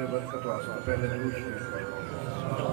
بے برکت واسطے پہلے درود شریف پڑھو۔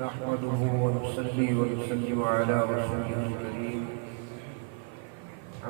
نحمده ونصلي ونسلم على رسوله الكريم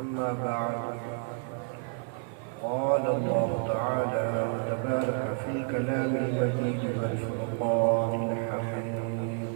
أما بعد قال الله تعالى وتبارك في الكلام المجيد والفرقان الحميد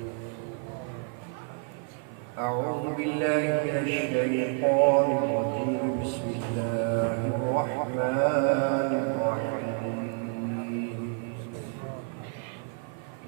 أعوذ بالله من الشيطان الرجيم بسم الله الرحمن الرحيم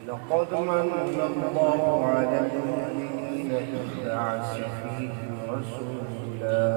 لقد من الله على المؤمنين إذ بعث فيهم رسولا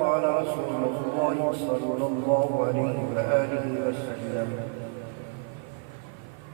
قال رسول الله صلى الله عليه وآله وسلم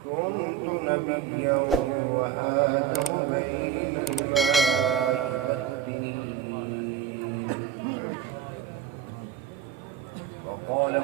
كنت نبيا وآدم بين الماء والدين وقال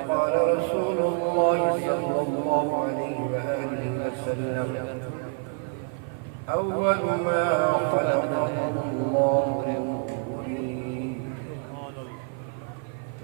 رسول الله صلى الله عليه وآله وسلم أول ما خلق الله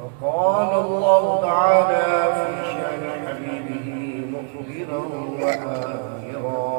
وقال الله تعالى في شأن حبيبه مخبرا وآمرا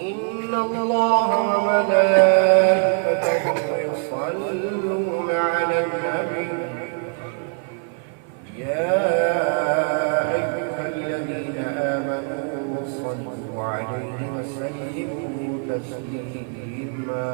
إن الله وملائكته يصلون على النبي يا أيها الذين آمنوا صلوا عليه وسلموا تسليما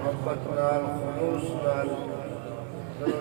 محبتنا الخلوصنا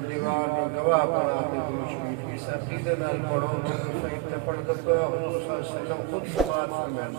دیوار میں گواہ بناتے دو شریف کی سقیدہ نال پڑھو سعید نے پڑھ دکھا حضور صلی اللہ علیہ وسلم خود سماعت فرمائن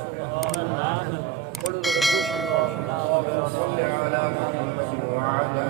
پڑھو دو شریف اللہم صلی علی محمد وعلا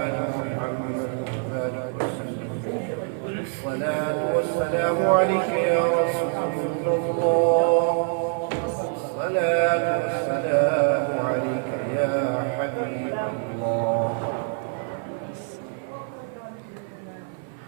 آل محمد وبارک وسلم الصلاة والسلام علیک یا رسول اللہ الصلاة والسلام علیک یا حبیب اللہ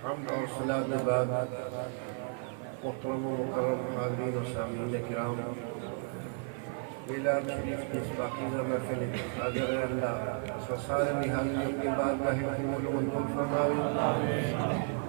حمد اور صلاة بعد محترم و مکرم حاضرین و سامعین کرام میلاد شریف کی اس پاکیزہ محفل حاضر اللہ سارے نہالیوں کے بعد محفول و منقل فرماوی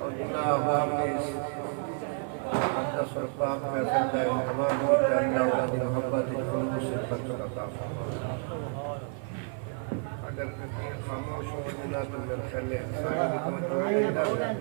اور گناہ عوام کے اس مقدس اور پاک محفل کا اہتمام ہو کہ اللہ والی محبت خلوص سے خرچ عطا فرمائے اگر خاموش ہو جنا تو میرے خیال ہے سارے کی توجہ نہیں ڈالے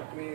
اتنی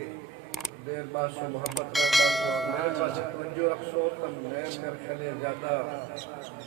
دیر بعد سے محبت رہا میرے پاس توجہ رکھو تو میں میرے خیال ہے زیادہ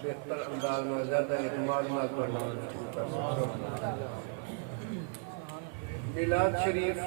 بہتر انداز میں زیادہ اعتماد نہ کرنا میلاد شریف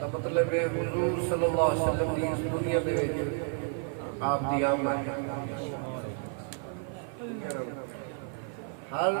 دا مطلب ہے حضور صلی اللہ علیہ وسلم دی اس دنیا میں آپ دی آمد ہر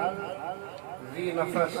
ذی نفس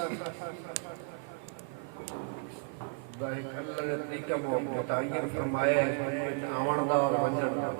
دا ایک اللہ نے طریقہ متعین فرمایا ہے آمن دا اور ونجن دا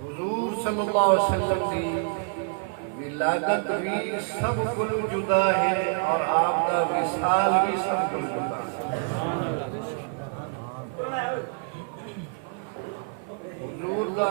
حضور صلی اللہ علیہ وسلم دی ولادت بھی سب کل جدا ہے اور آپ دا وصال بھی سب کل جدا ہے حضور دا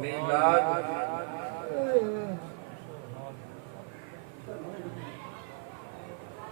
میلاد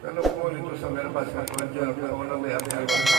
چلو کوئی تو سب میرے پاس توجہ رکھا ہونا میں اپنے وقت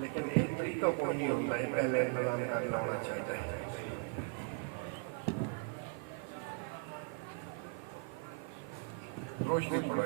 لیکن ایک طریقہ کوئی نہیں ہوتا ہے پہلے انتظام کرنا ہونا چاہتا ہے روشنی پڑھو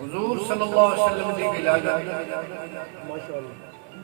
حضور صلی اللہ علیہ وسلم کی ولادت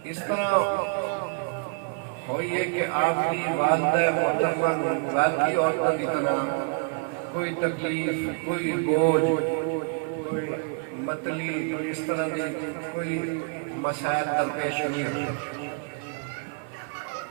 اس طرح ہوئی ہے کہ آپ کی والدہ محترمہ باقی عورتوں کی طرح کوئی تکلیف کوئی بوجھ کوئی مطلی اس طرح کی کوئی مسائل درپیش نہیں ہوئی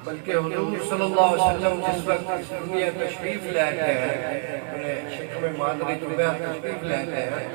بلکہ حضور صلی اللہ علیہ وسلم جس وقت اس دنیا تشریف لے گئے ہیں انہیں شکم مادری طبیع تشریف لے گئے ہیں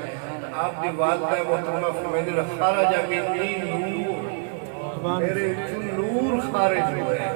آپ دی والدہ محترمہ فرمائنی خارج منی نور میرے نور خارج ہوئے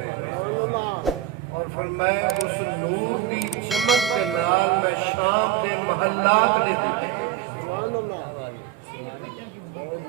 اور فرمایا اس نور دی چمک کے نال شام دے محلات نے دیتے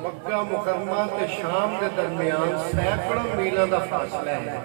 مکہ مکرمہ تے شام دے درمیان سینکڑوں میلاں دا فاصلہ ہے،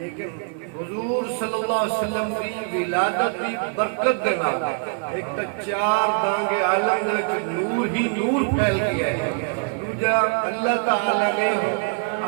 لیکن حضور صلی اللہ علیہ وسلم کی ولادت کی برکت دے نال ایک تا چار دانگے عالم دے وچ نور ہی نور پھیل گیا ہے۔ دوجا اللہ تعالی نے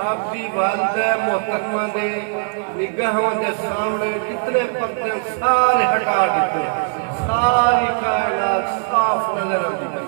آپ دی والدہ محترمہ دے نگاہوں دے سامنے کتنے پردے سارے ہٹا دیتے، ساری کائنات صاف نظر آتی ہے۔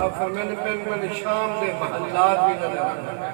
آپ فرمانے پہ میں شام دے محلات بھی نظر آتے ہیں۔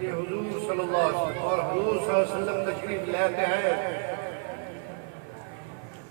یہ حضور صلی اللہ علیہ وسلم اور حضور صلی اللہ علیہ وسلم تشریف لیتے ہیں۔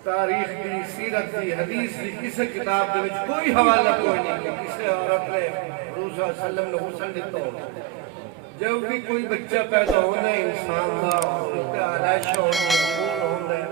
تاریخ دی، سیرت دی، حدیث دی کسی کتاب دے وچ کوئی حوالہ کوئی نہیں کہ کسی عورت نے حضور صلی اللہ علیہ وسلم نے غسل دیتا ہو۔ جب بھی کوئی بچہ پیدا ہونا ہے انسان کا اس کا آلائشہ ہونا ہے،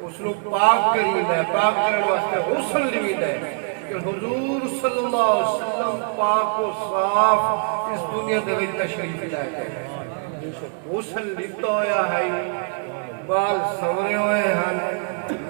اس کو پاک کرنا ہے، پاک کرنے واسطے غسل لینا ہے کہ حضور صلی اللہ علیہ وسلم پاک و صاف اس دنیا دے وچ تشریف لائے گئے۔ غسل لیتا ہویا ہے، بال سورے ہوئے ہیں،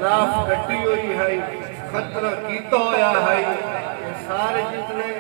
ناف کٹی ہوئی ہے، خطرہ کیتا ہویا ہے، یہ سارے جتنے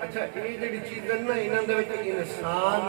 اچھا یہ جڑی چیزیں نا انہاں دے وچ انسان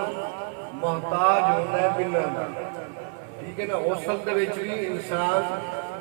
محتاج ہوتا ہے بنا ٹھیک ہے نا۔ غسل دے وچ بھی انسان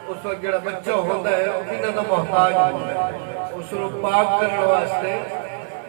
اس وقت جڑا بچہ ہوتا ہے وہ انہاں دا محتاج ہوتا ہے، اس کو پاک کرنے واسطے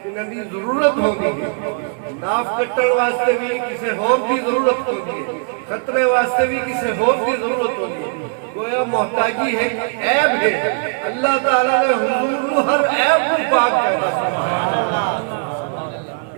انہاں دی ضرورت ہوتی ہے، ناف کٹن واسطے بھی کسی اور کی ضرورت ہوتی ہے، خطرے واسطے بھی کسی اور کی ضرورت ہوتی ہے۔ گویا محتاجی ہے، عیب ہے، اللہ تعالیٰ نے حضور کو ہر عیب کو پاک کرنا۔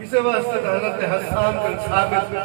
اسے واسطے حضرت حسان بن ثابت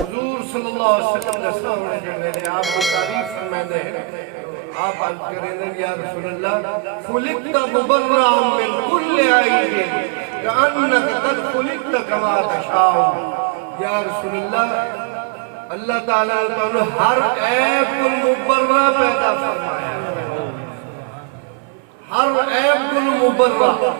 حضور صلی اللہ علیہ وسلم نے سامنے جڑے آپ کو تعریف فرمائے ہیں، آپ عرض کریں گے یا رسول اللہ خلقت مبرعا من کل عیب کأنک قد خلقت کما تشاء۔ یا رسول اللہ اللہ تعالیٰ نے ہر عیب کو مبرع پیدا فرمایا، ہر عیب کو مبرع،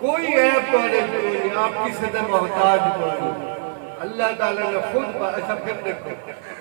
کوئی عیب پہلے نہیں، آپ کسی سے محتاج نہیں۔ اللہ تعالیٰ نے خود اچھا پھر دیکھو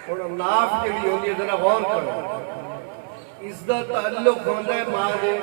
اور ناف کے لیے ہوگی ذرا غور کرو، اس دا تعلق ہوتا ہے ماں دے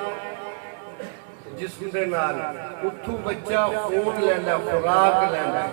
جسم دے نال، اتھو بچہ خون لینا، خوراک لینا،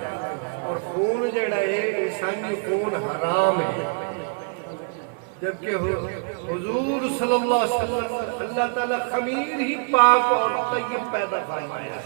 اور خون جڑا ہے انسانی خون حرام ہے، جبکہ حضور صلی اللہ علیہ وسلم اللہ تعالیٰ خمیر ہی پاک اور طیب پیدا فرمایا،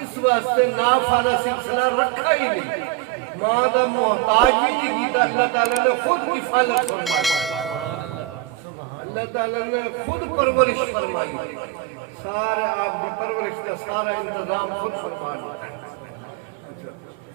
اس واسطے ناف والا سلسلہ رکھا ہی نہیں، ماں دا محتاج ہی نہیں کیتا، اللہ تعالیٰ نے خود کفالت فرمائی، اللہ تعالیٰ نے خود پرورش فرمائی، سارے آپ کی پرورش کا سارا انتظام خود فرمایا۔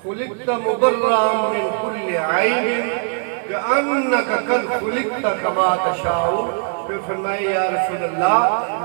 خلقت مبرعا من کل عیب کأنک قد خلقت کما تشاء۔ پھر فرمائے یا رسول اللہ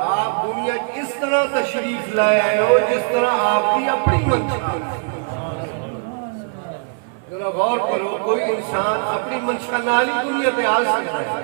آپ دنیا اس طرح تشریف لائے آئے ہو جس طرح آپ کی اپنی منشا۔ ذرا غور کرو، کوئی انسان اپنی منشا نال ہی دنیا پہ آ سکتا ہے،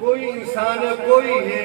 کوئی انسان ہے، کوئی ہے،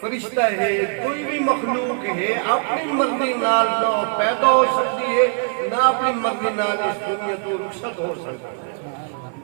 فرشتہ ہے، کوئی بھی مخلوق ہے، اپنی مرضی نال نہ پیدا ہو سکتی ہے نہ اپنی مرضی نال اس دنیا تو رخصت ہو سکتا ہے،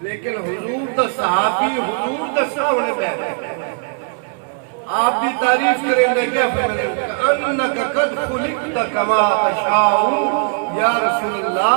لیکن حضور دا صحابی حضور دا سامنے بیٹھے آپ بھی تعریف کریں گے کیا فرمائیں انک قد خلقت کما تشاء۔ یا رسول اللہ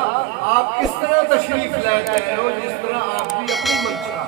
آپ اس طرح تشریف لاتے ہو جس طرح آپ بھی اپنی منشا۔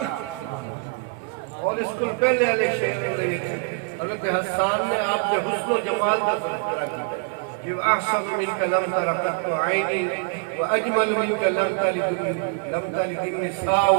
اور اس کو پہلے والے شعر میں حضرت حسان نے آپ کے حسن و جمال کا تذکرہ کیا کہ احسن منک لم تر قط عینی واجمل منک لم تلد النساء۔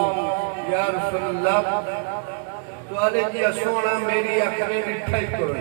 یا رسول اللہ تو آلے جی سونا میری اکھریں مٹھائی کرو،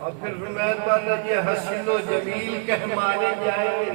اور پھر فرمایا تو اللہ جی حسن و جمیل کہہ مانے جائے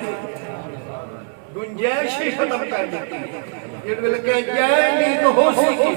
گنجائش ہی ختم کر دیتی ہے، یہ بلے کہہ جائے نہیں تو ہو سی کی۔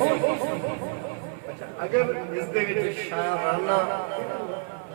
اگر اس دے وچ شاعرانہ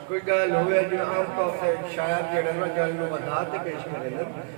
کوئی گل ہوئے جو عام طور سے شاعر جڑے نا گل نو ودا تے پیش کرے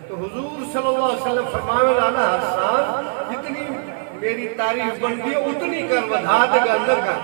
تو حضور صلی اللہ علیہ وسلم فرماوے لانا حسان جتنی میری تعریف بنتی ہے اتنی کر ودا تے گل نہ کر،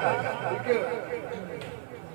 کیونکہ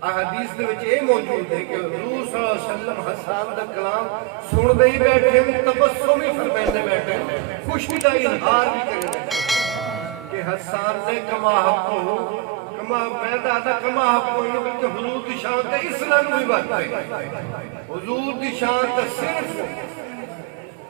احادیث دے وچ یہ موجود ہے کہ حضور صلی اللہ علیہ وسلم حسان دا کلام سن دے ہی بیٹھے تبسم ہی فرمائندے بیٹھے، خوشی دا اظہار بھی کرے کہ کہ حسان نے کما حقو کما میدہ دا کما حقو یہ بلکہ حضور دی شان تے اسلام بھی بات ہے حضور دی شان تے صرف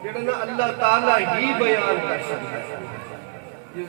جڑنا اللہ تعالیٰ ہی بیان کر سکتا ہے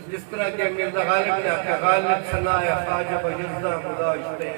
جس طرح کہ مرزا غالب نے آکھا غالب سنائے خواجہ بجزدہ خداشتے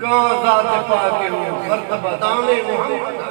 کہاں ذات پاکے ہو مرتبہ دانے محمد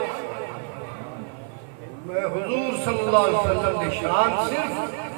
میں حضور صلی اللہ علیہ وسلم دی شان صرف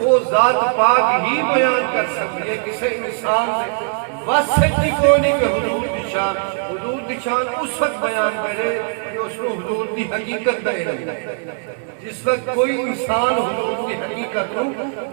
وہ ذات پاک ہی بیان کر سکتی ہے کسی انسان سے واسط نہیں کوئی نہیں کہ حضور دی شان اس وقت بیان کرے کہ اس کو حضور دی حقیقت دے لگے جس وقت کوئی انسان حضور دی حقیقت کو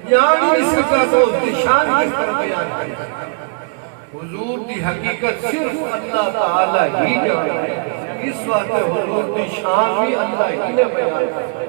بیان نہیں سکتا تو اس دی شان کس طرح بیان کرے حضور دی حقیقت صرف اللہ تعالیٰ ہی جانا ہے اس واسطے حضور دی شان بھی اللہ ہی نے بیان کرے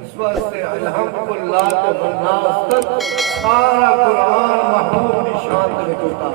اس واسطے الحمدللہ کے والناس تک سارا قرآن محبوب دی شان دے ہوتا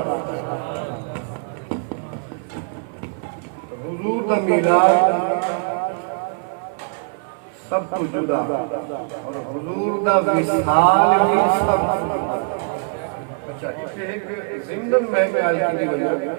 حضور دا میلاد سب کو جدا اور حضور دا وصال بھی سب کو جدا اچھا ایک زمدن میں بیان کی وجہ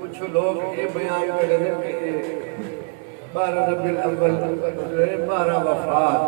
کچھ لوگ یہ بیان کریں کہ 12 ربیع الاول 12 وفات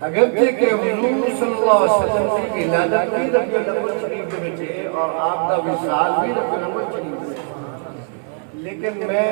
اگرچہ کہ حضور صلی اللہ علیہ وسلم کی ولادت بھی ربیع الاول شریف میں ہے اور آپ کا وصال بھی ربیع الاول شریف میں لیکن میں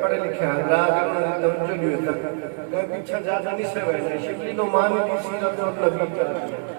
پڑھے لکھے حضرات انہوں نے توجہ نہیں ہوتا میں پیچھے زیادہ نہیں سے بیٹھے شبلی نعمان کی سیرت اور نبی کرتے ہیں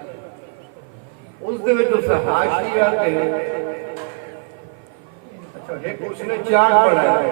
اس دے جو حاشی آتے ہیں ایک اس نے چارٹ پڑھا ہے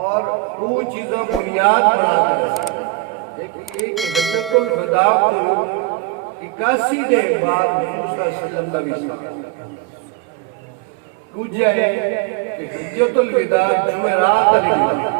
اور وہ چیزیں بنیاد بنا کر ایک حجت الوداع کو 81 دے بعد حضور صلی اللہ علیہ وسلم کا وصال دوجا ہے کہ حجت الوداع جمعرات علیہ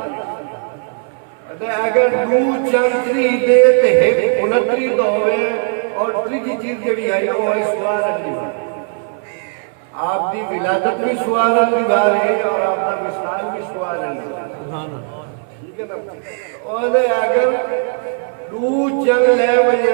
اگر دو چند تری دے تے ایک 29 دوے اور تریجی چیز جڑی ہے وہ ہے سوار علیہ آپ دی ولادت بھی سوال اللہ ہے اور آپ دا وصال بھی سوال اللہ ٹھیک ہے نا اور اگر دو چن لے وجہ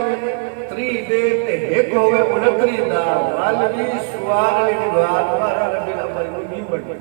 3 دے تے ایک ہوئے 29 دا والوی سوال اللہ 12 ربیع الاول کو نہیں بڑھے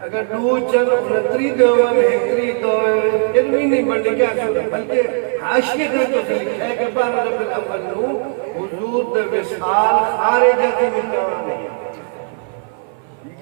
اگر دو چن 29 دے ہوئے 3 دے علمی نہیں بڑھنے کیا کرتا بلکہ حاشیے دے تو لکھا ہے کہ 12 ربیع الاول نو حضور دے وصال خارجہ دی ملکان نہیں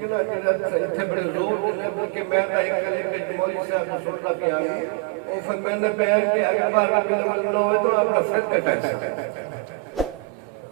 اتنے بڑے زور دینے بلکہ میں نے ایک کلیم کے مولی سے آپ کو سننا کیا گئی وہ پھر میں نے بیان کہ اگر 12 ربیع الاول نہ ہوئے تو اپنا سر کٹا سکتے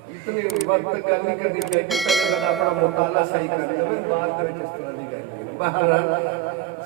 اتنی وقت گل نہیں کرنی چاہیے کہ پہلے میں اپنا مطالعہ صحیح کرنی ہے بعد میں اس طرح نہیں کرنی بہرحال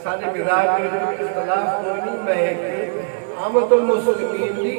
سارے مزاج میں اختلاف کوئی نہیں میں ایک عامت المسلمین دی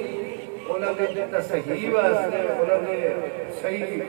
انہوں نے جتنا صحیح واسطے انہوں نے صحیح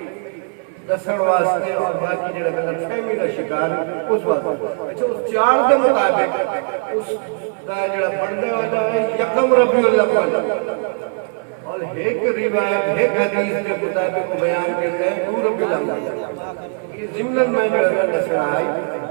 دسن واسطے اور باقی جڑا غلط فہمی کا شکار اس واسطے اچھا اس چار دے مطابق اس دا جڑا پڑھنے والا ہے یکم ربیع الاول اور ایک روایت ایک حدیث کے مطابق بیان کرتے ہیں 2 ربیع الاول یہ ضمن میں جڑا دسنا ہے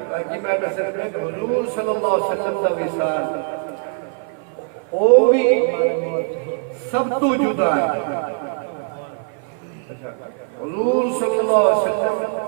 باقی میں دسنا ہے کہ حضور صلی اللہ علیہ وسلم کا وصال وہ بھی سب تو جدا ہے حضور صلی اللہ علیہ وسلم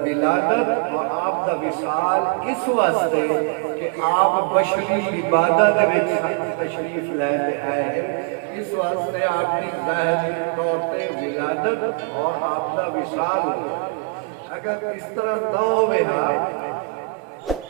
ولادت اور آپ دا وصال اس واسطے کہ آپ بشری عبادت وچ تشریف لے آئے ہیں اس واسطے آپ کی ظاہری طور پہ ولادت اور آپ دا وصال اگر اس طرح نہ ہوئے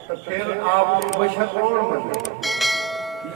تو پھر آپ بشر کون بنے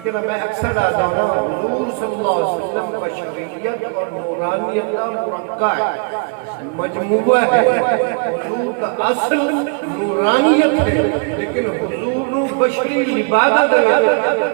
لیکن میں اکثر آتا ہوں حضور صلی اللہ علیہ وسلم بشریت اور نورانیت کا مرکہ ہے مجموعہ ہے حضور کا اصل نورانیت ہے لیکن حضور نو بشری عبادت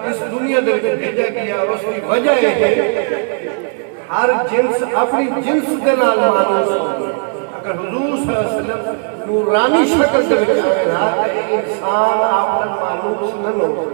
اس دنیا دے بھیجا گیا اور اس کی وجہ ہے ہر جنس اپنی جنس کے نال مانوس ہو اگر حضور صلی اللہ علیہ وسلم نورانی شکل دے بچائے انسان آپ مانوس نہ ہو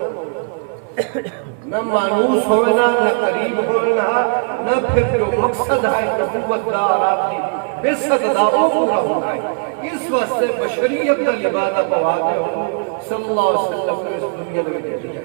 نہ مانوس ہوئے نہ قریب ہوئے نہ پھر جو مقصد ہے نبوت دا اور آپ کی بسط دا وہ پورا ہونا ہے اس واسطے بشریت کا لبادہ پواتے ہو صلی اللہ علیہ وسلم نے اس دنیا میں دے دیا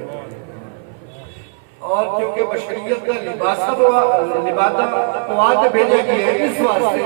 اور چونکہ بشریت کا لبادہ قوات بھیجا گیا ہے، اس واسطے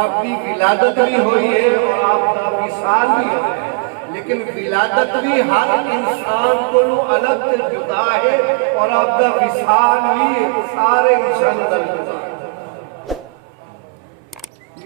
آپ کی ولادت بھی ہوئی ہے اور آپ کا وصال بھی ہے، لیکن ولادت بھی ہر انسان کو الگ سے جدا ہے اور آپ کا وصال بھی سارے انسان کا جدا ہے۔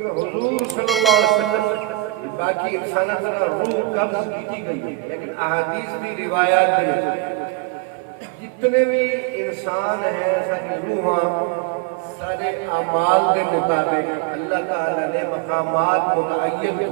حضور صلی اللہ علیہ وسلم باقی انسانات کا روح قبض کی گئی ہے، لیکن احادیث بھی روایات بھی جتنے بھی انسان ہیں ساری روحاں سارے اعمال کے مطابق اللہ تعالیٰ نے مقامات متعین کی،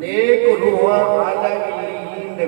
نیک روحاں اعلیٰ علیین نے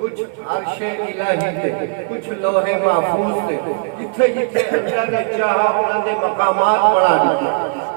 کچھ عرش الہی تھے، کچھ لوح محفوظ تھے، جتھے جتھے اللہ نے چاہا انہوں نے مقامات بڑھا دی۔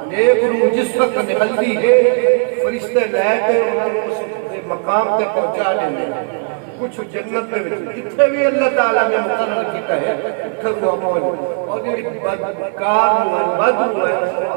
نیک روح جس وقت نکلتی ہے فرشتے لے کے انہوں نے اس مقام تے پہنچا دینے، کچھ جنت میں جتھے بھی اللہ تعالیٰ نے مقرر کیتا ہے اتھے وہ پہنچ، اور یہ بدکار بد ہوئے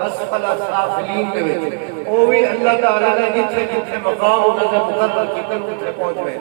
اسفل سافلین کے وچ وہ بھی اللہ تعالیٰ نے جتھے جتھے مقام انہوں نے مقرر کیتا ہے اتھے پہنچ گئے۔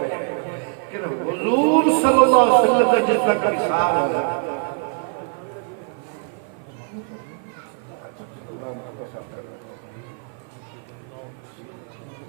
کہ حضور صلی اللہ علیہ وسلم کا جس وقت مثال ہوگا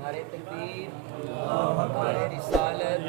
ہمارے تکبیر، ہمارے رسالت،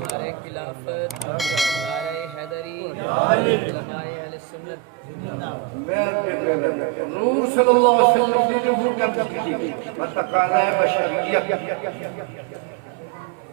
ہمارے خلافت، ہمارے حیدری، علماء اہل سنت۔ حضور صلی اللہ علیہ وسلم نے جو حکم کی متقاضہ بشریت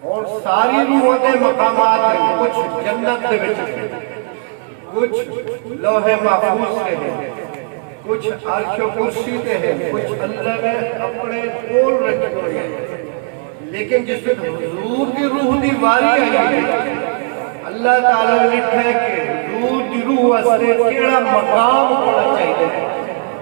اور ساری روحوں کے مقامات ہیں، کچھ جنت کے وچ ہیں، کچھ لوح محفوظ سے ہیں، کچھ عرش و کرسی تے ہیں، کچھ اللہ نے اپنے کول رکھے ہوئے ہیں، لیکن جس وقت حضور کی روح دی واری آئی ہے اللہ تعالیٰ نے لکھا ہے کہ حضور دی روح واسطے کیڑا مقام ہونا چاہیے،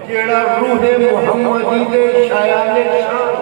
کیڑا روح محمدی دے شایان شان۔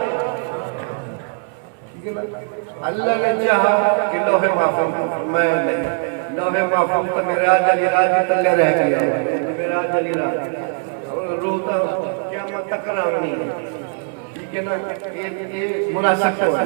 اللہ نے چاہا کہ لوح محفوظ میں نہیں، لوح محفوظ تو معراج علی راج تلے رہ گیا، معراج علی راج روح تو قیامت تک رہنی ہے، ٹھیک ہے نا؟ یہ مناسب ہو ہے،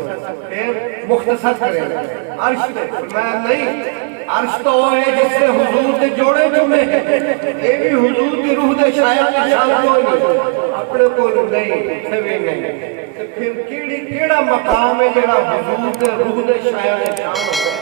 یہ مختصر کریں عرش پہ میں نہیں، عرش تو وہ ہے جس سے حضور کے جوڑے جمعے ہیں، یہ بھی حضور کی روح دے شایان شان کوئی نہیں، اپنے کو نہیں تھوے نہیں، پھر کیڑا مقام ہے جڑا حضور کے روح دے شایان شان ہوتا ہے۔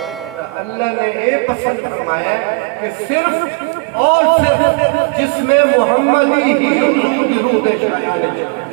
اللہ نے یہ پسند فرمایا ہے کہ صرف اور صرف جس میں محمدی ہی حضور کی روح دے شایان شان،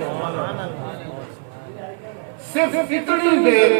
صرف اتنی دیر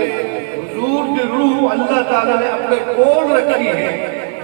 حضور کی روح اللہ تعالیٰ نے اپنے کول رکھی ہے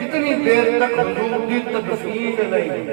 جتنی دیر تک حضور کی تدفین نہیں۔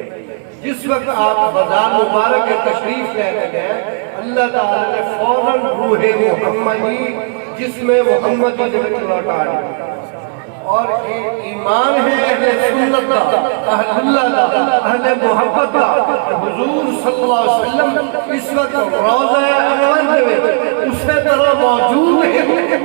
جس وقت آپ بازار مبارک کے تشریف لے کے گئے اللہ تعالیٰ نے فوراً روح محمدی جس میں محمدی دے وچ لوٹا دی، اور ایمان ہے اہل سنت کا، اہل اللہ کا، اہل محبت کا، حضور صلی اللہ علیہ وسلم اس وقت روضہ انور دے اسی طرح موجود ہے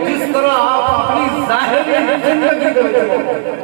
جس طرح آپ اپنی ظاہری زندگی دے موجود ہیں،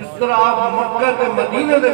جس طرح آپ مکہ کے مدینہ دے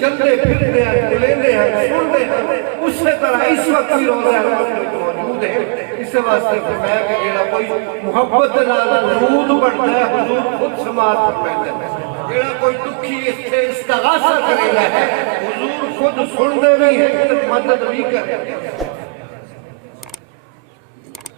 چلتے پھرتے ہیں، بلیندے ہیں، سنتے ہیں، اسی طرح اس وقت بھی روضہ انور موجود ہے۔ اس واسطے فرمایا کہ جیڑا کوئی محبت نال درود پڑھتا ہے حضور خود سماعت فرماتے ہیں، جیڑا کوئی دکھی اس سے استغاثہ کرے گا ہے حضور خود سنتے بھی ہیں، مدد بھی کرتے ہیں۔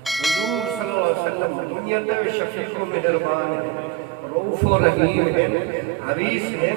حضور صلی اللہ علیہ وسلم دنیا میں شفیق و مہربان ہیں، رؤوف و رحیم ہیں، حریص ہیں،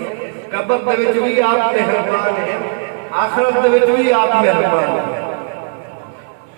قبر دے وچ بھی آپ مہربان ہیں، آخرت دے وچ بھی آپ مہربان ہیں،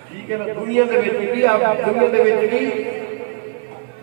ٹھیک ہے نا؟ دنیا دے وچ بھی آپ دنیا دے وچ بھی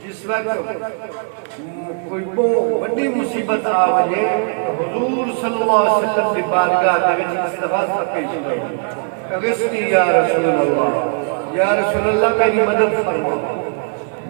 جس وقت کوئی بڑی مصیبت آ وجے حضور صلی اللہ علیہ وسلم کی بارگاہ دے وچ استغاثہ پیش کرو، اغثنی یا رسول اللہ، یا رسول اللہ میری مدد فرماؤ،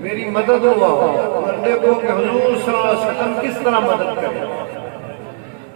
میری مدد ہوا، اور دیکھو کہ حضور صلی اللہ علیہ وسلم کس طرح مدد کرے،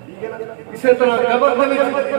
ٹھیک ہے نا؟ اسی طرح قبر دے وچ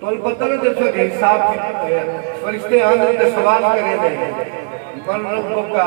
تو البتہ نے جب سے حساب فرشتے آنے سے سوال کرے دیں من ربوں کا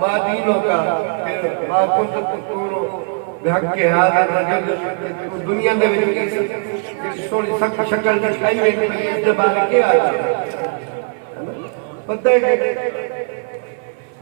ما دینوں کا پھر ما کنت تکورو بحق کے حاضر رجل دنیا میں بھی سوڑی سکھ شکل دکھائی میں اس بارے کیا آجا پتہ ہے کہ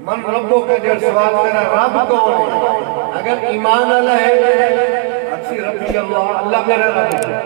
من ربوں کا جب سوال کرا رب کون ہے؟ اگر ایمان اللہ ہے اکثر ربی اللہ میرا رب ہے.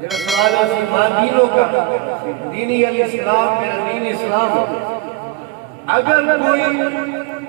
میرا سوال ہے سی ماں دینوں کا دینی الاسلام میرا دین اسلام ہے. اگر کوئی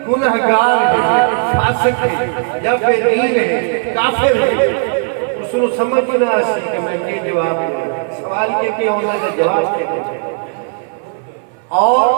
گنہگار ہے فاسق ہے یا بے دین ہے کافر ہے اس کو سمجھ نہ آسی کہ میں یہ جواب دوں. سوال کے ہونا ہے جواب کے اور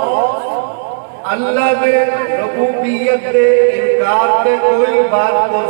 اللہ دے ربوبیت دے انکار دے کوئی بات کو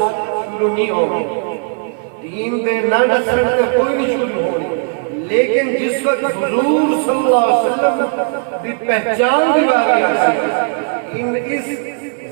شروع نہیں ہوگی. دین دے نہ نسل دے کوئی نہیں شروع ہوگی. لیکن جس وقت حضور صلی اللہ علیہ وسلم دی پہچان دی باری آسی اس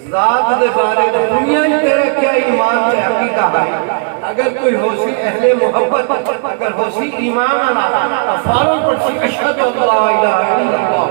ذات دے بارے دنیا ہی تیرا کیا ایمان دے عقیدہ ہے. اگر کوئی ہو سی اہل محبت اگر ہو سی ایمان آنا فارغ پر سی اشہد اللہ الہ الا اللہ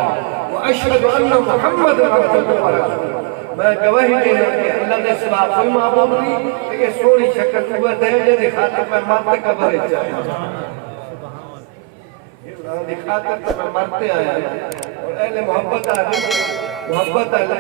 واشہد ان محمد رسول اللہ. میں گواہی دینا کہ اللہ نے سوا کوئی معبود نہیں کہ سونی شکل قوت ہے جے خاطر میں مرتے قبر چاہیے دکھاتا کہ میں مرتے آیا اور اہل محبت آدھی محبت آدھی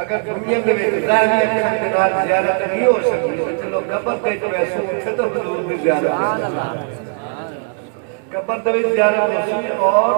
اگر دنیا میں ظاہری اکھر دنات زیارت نہیں ہو سکی تو چلو قبر دے جو ایسے اچھے تو حضور بھی زیارت قبر دے زیارت ہو سی اور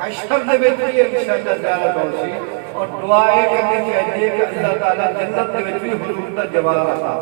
حشر دے بھی انشاءاللہ زیارت ہو سی اور دعائیں کرنی چاہیے کہ اللہ تعالیٰ جنت دے بھی حضور کا جواب آتا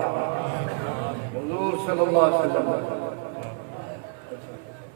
حضور صلی اللہ علیہ وسلم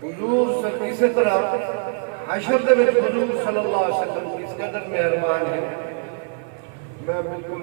حضور اسی طرح حشر دے وچ حضور صلی اللہ علیہ وسلم اس قدر مہربان ہے. میں بالکل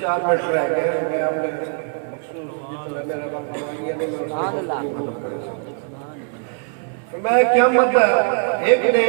4 منٹ رہ گئے میں اپنے مخصوص جتنا میرا وقت ہے میں کیا مطلب ایک نے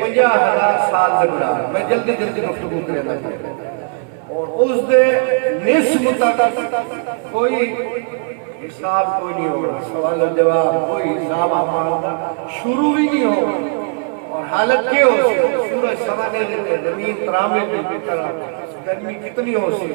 50,000 سال سے بڑا میں جلدی گفتگو کرنا چاہتا اور اس دے نسب تک کوئی حساب کوئی نہیں ہوگا. سوال و جواب کوئی حساب آماندہ شروع بھی نہیں ہوگا. اور حالت کیا ہو سی سورج سمانے دیتے زمین ترامے کی طرح گرمی کتنی ہو سی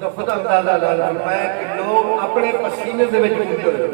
تو خدا اندازہ لالا فرمایا کہ لوگ اپنے پسینے دے وچ گزر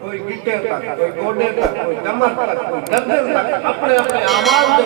کوئی گٹے تک کوئی گوڑے تک کوئی کمر تک کوئی گردن تک اپنے اعمال دے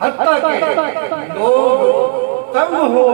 حتیٰ کہ لوگ تنگ ہو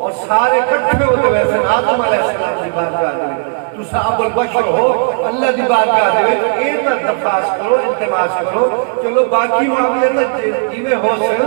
اور سارے کٹھے ہوتے ویسے آدم علیہ السلام دی بارگاہ دے تو صاحب البشر ہو اللہ دی بارگاہ دے ایک درخواست کرو التماس کرو چلو باقی معاملے تک جیوے ہو سن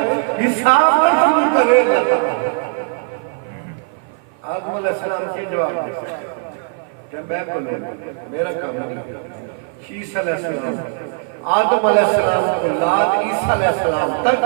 حساب نہ شروع کرے جاتا. آدم علیہ السلام کی جواب دے کہ میں بولوں میرا کام نہیں. عیسیٰ علیہ السلام آدم علیہ السلام کو اولاد عیسیٰ علیہ السلام تک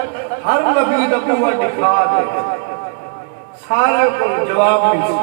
ہر نبی نبوت دکھا دے سارے کو جواب مل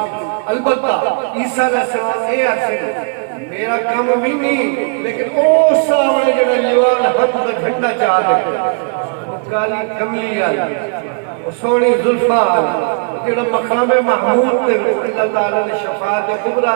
البتہ عیسیٰ علیہ السلام اے عرصے میرا کام بھی نہیں لیکن او سامنے جڑا لیوان حد دا جھنڈا چاہ دے وہ کالی کملی آئی وہ سونی ظلفہ آئی جڑا مقام محمود دے اللہ تعالیٰ نے شفاعت کبرا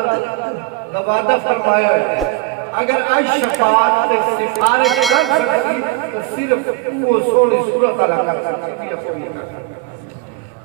دا وعدہ فرمایا ہے. اگر آج شفاعت سے سفارش کر سکتی تو صرف وہ سونی صورت اللہ کر سکتی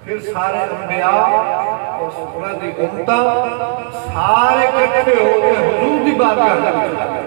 پھر سارے انبیاء اور سکرہ دی امتہ سارے کٹھے ہوتے حضور دی بارگاہ کرتے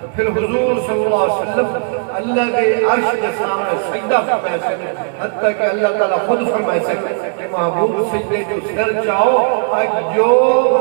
تو پھر حضور صلی اللہ علیہ وسلم اللہ کے عرش کے سامنے سجدہ فرمائے سکتے حتیٰ کہ اللہ تعالیٰ خود فرمائے سکتے کہ محبوب سجدے جو سر چاہو جو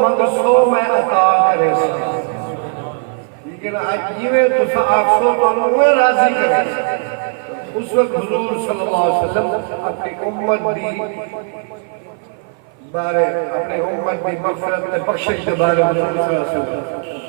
مقصو میں عطا کرے سکتے. لیکن آج یہ تو آفسو تو انہوں راضی کرے اس وقت حضور صلی اللہ علیہ وسلم اپنی امت دی بارے اپنی امت دی مغفرت نے بخشش دے بارے حضور صلی اللہ علیہ وسلم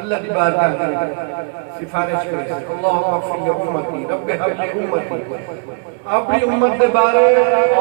اللہ دی بارگاہ کرے سفارش کرے اللہم اغفر لی امتی رب حب لی امتی اپنی امت دے بارے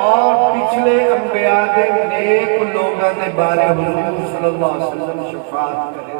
اور پچھلے انبیاء دے نیک لوگاں دے بارے حضور صلی اللہ علیہ وسلم شفاعت کرے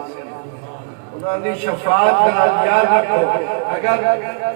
انہوں نے شفاعت کا یاد رکھو اگر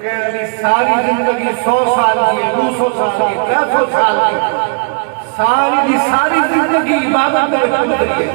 کہ ساری زندگی 100 سال کی 200 سال کی 300 سال کی ساری زندگی عبادت میں گزری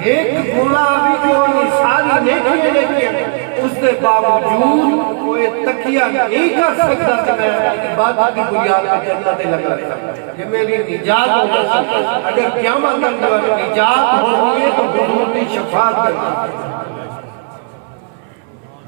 ہے ایک گناہ بھی جو نہیں ساری نیکیاں لیکن اس نے باوجود کوئی تکیہ نہیں کر سکتا کہ میں عبادت کی بنیاد پہ جنت لگا رہا یہ میری نجات ہوگا اگر قیامت تک نجات ہوگی تو حضور کی شفاعت کرنا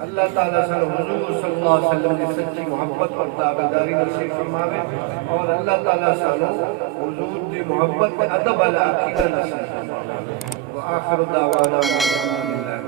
اللہ تعالیٰ سے حضور صلی اللہ علیہ وسلم کی سچی محبت اور تابعداری نصیب فرماوے اور اللہ تعالیٰ سے حضور کی محبت میں ادب علی عقیدہ نصیب فرماوے وآخر دعوانا الحمدللہ.